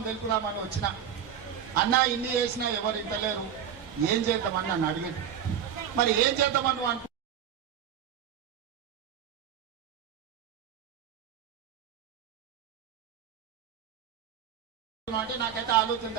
సంఘీభావం తెలుపుదామని వచ్చిన. అన్న ఇన్ని చేసినా ఎవరు ఇంటలేరు, ఏం చేద్దామని నన్ను అడిగింది. మరి ఏం చేద్దామని అంటే నాకైతే ఆలోచన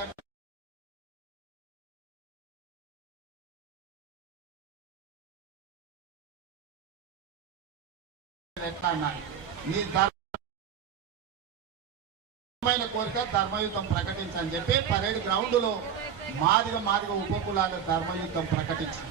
ఎట్లా అన్నాను, మీ ధర్మమైన కోరిక ధర్మయుద్ధం ప్రకటించని చెప్పి పరేడ్ గ్రౌండ్ లో మాదిగ ఉపకులాల ధర్మయుద్ధం ప్రకటించి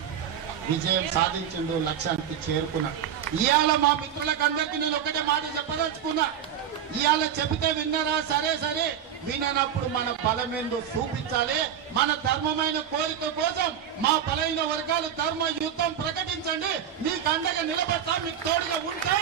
విజయం సాధించిండు, లక్ష్యానికి చేరుకున్నాడు. ఇవాళ మా మిత్రులకు అందరికీ నేను ఒకటే మాట చెప్పదలుచుకున్నా. ఇవాళ చెబితే విన్నరా, సరే విననప్పుడు మన బలమేందో చూపించాలి. మన ధర్మమైన కోరిక కోసం మా బలైన వర్గాలు ధర్మ యుద్ధం ప్రకటించండి. మీకు అండగా నిలబడతా, మీకు తోడుగా ఉంటా.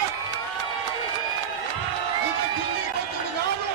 ఇక ఢిల్లీ కొట్టుడు కాదు,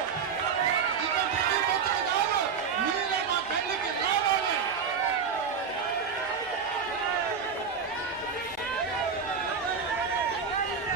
మీరే మా కళ్ళకి రావాలి.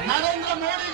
నరేంద్ర మోడీ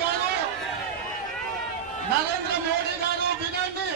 గారు వినండి,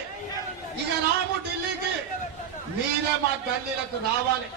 ఇక రాము ఢిల్లీకి, మీరే మా గల్లీలకు రావాలి.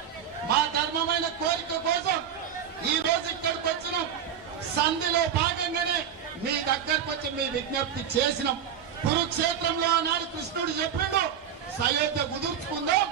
మా ధర్మమైన కోరిక కోసం ఈ రోజు ఇక్కడికి వచ్చినాం. సంధిలో భాగంగానే మీ దగ్గరకు వచ్చి మీ విజ్ఞప్తి చేసినాం. కురుక్షేత్రంలో ఆనాడు కృష్ణుడు చెప్పిండు, సయోధ్య కుదుర్చుకుందాం,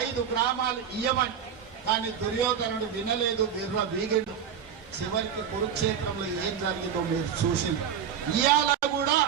5 గ్రామాలు ఇయ్యమని. కానీ దుర్యోధనుడు వినలేదు, విర్ర వీగిండు. చివరికి కురుక్షేత్రంలో ఏం జరిగిందో మీరు చూసింది. ఇవాళ కూడా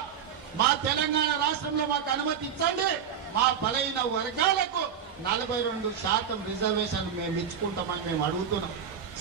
మా తెలంగాణ రాష్ట్రంలో మాకు అనుమతి ఇచ్చండి, మా బలైన వర్గాలకు 42% రిజర్వేషన్ మేము ఇచ్చుకుంటామని మేము అడుగుతున్నాం.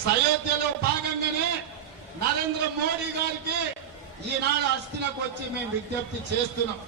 సయోధ్యలో భాగంగానే నరేంద్ర మోడీ గారికి ఈనాడు అస్థినకు వచ్చి మేము విజ్ఞప్తి చేస్తున్నాం.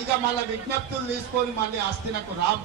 ఇక మళ్ళీ విజ్ఞప్తులు తీసుకొని మళ్ళీ అస్థినకు రాము.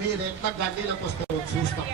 మీరు ఎట్లా గల్లీలకు వస్తారో చూస్తాం.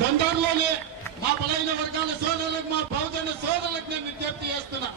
తొందరలోనే మా బలైన వర్గాల సోదరులకు, మా బహుజన సోదరులకు నేను విజ్ఞప్తి చేస్తున్నా.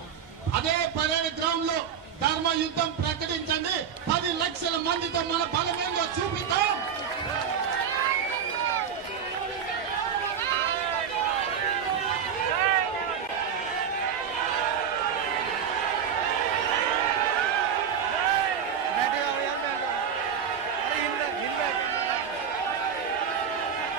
అదే పరేడ్ గ్రౌండ్ లో ధర్మ యుద్ధం ప్రకటించండి. 10 లక్షల మందితో మన బలమేందో చూపిద్దాం.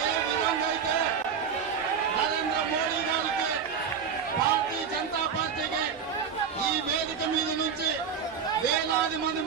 ఏ విధంగా అయితే నరేంద్ర మోడీ గారికి, భారతీయ జనతా పార్టీకి ఈ వేదిక మీద నుంచి వేలాది మంది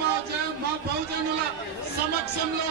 మా బహుజనుల సమక్షంలో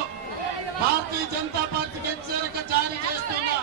భారతీయ జనతా పార్టీకి హెచ్చరిక జారీ చేస్తున్నా.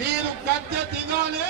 మీరు గద్దె దిగాలి,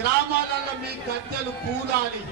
గ్రామాలలో మీ గద్దెలు కూలాలి.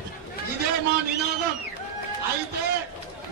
ఇదే మా నినాదం. అయితే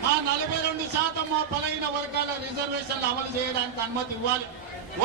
మా 42% మా బలైన వర్గాల రిజర్వేషన్లు అమలు చేయడానికి అనుమతి ఇవ్వాలి.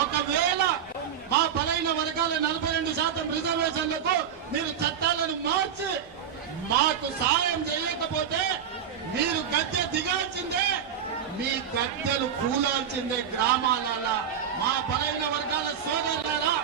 ఒకవేళ మా బలైన వర్గాల 42% రిజర్వేషన్లకు మీరు చట్టాలను మార్చి మాకు సాయం చేయకపోతే మీరు గద్దె దిగాల్సిందే, మీ గద్దెలు కూలాల్సిందే. గ్రామాలలో మా బలైన వర్గాల సోదరులారా,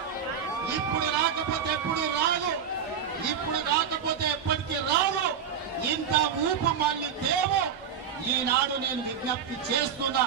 ఇప్పుడు రాకపోతే ఎప్పుడు రాదు, ఇప్పుడు రాకపోతే ఎప్పటికీ రాదు. ఇంత ఊపు మళ్ళీ దేవు. ఈనాడు నేను విజ్ఞప్తి చేస్తున్నా,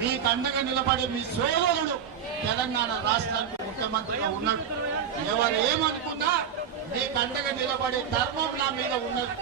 మీకు అండగా నిలబడే మీ సోదరుడు తెలంగాణ రాష్ట్రానికి ముఖ్యమంత్రిగా ఉన్నాడు. ఎవరు ఏమనుకున్నా మీకు అండగా నిలబడే ధర్మం నా మీద ఉన్నది.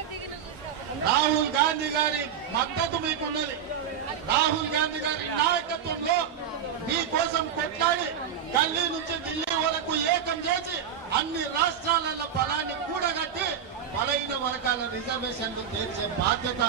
రాహుల్ గాంధీ గారి మద్దతు మీకున్నది. రాహుల్ గాంధీ గారి నాయకత్వంలో మీకోసం కొట్లాడి గల్లీ నుంచి ఢిల్లీ వరకు ఏకం చేసి అన్ని రాష్ట్రాలలో బలాన్ని కూడగట్టి బలైన వర్గాల రిజర్వేషన్లు తీర్చే బాధ్యత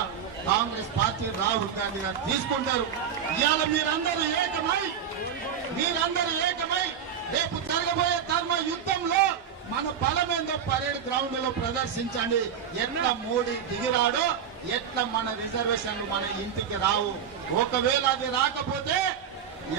కాంగ్రెస్ పార్టీ రాహుల్ గాంధీ గారు తీసుకుంటారు. ఇవాళ మీరందరూ ఏకమై రేపు జరగబోయే ధర్మ యుద్ధంలో మన బలమేందో పరేడ్ గ్రౌండ్ లో ప్రదర్శించండి. ఎట్లా మోడీ దిగిరాడో, ఎట్లా మన రిజర్వేషన్లు మన ఇంటికి రావు. ఒకవేళ అది రాకపోతే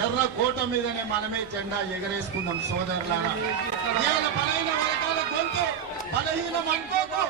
ఎర్ర కోట మీదనే మనమే జెండా ఎగరేసుకుందాం సోదరులారా. ఇవాళ బలైన వర్గాల గొంతు బలహీనం అనుకోకు.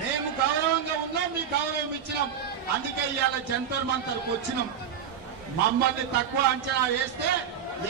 మేము గౌరవంగా ఉన్నాం, మీ గౌరవం ఇచ్చినాం. అందుకే ఇవాళ జంతర్ మంతర్కు వచ్చినాం. మమ్మల్ని తక్కువ అంచనా వేస్తే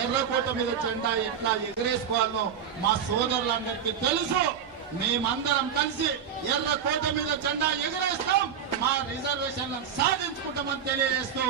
ఎర్రకోట మీద జెండా ఎట్లా ఎగరేసుకోవాలో మా సోదరులందరికీ తెలుసు. మేమందరం కలిసి ఎర్రకోట మీద జెండా ఎగరేస్తాం, మా రిజర్వేషన్లను సాధించుకుంటామని తెలియజేస్తూ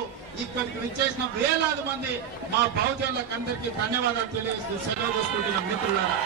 ఇక్కడికి విచ్చేసిన వేలాది మంది మా బహుజనులకు అందరికీ ధన్యవాదాలు తెలియజేస్తూ సెలవు తీసుకుంటున్నాం మిత్రులారా.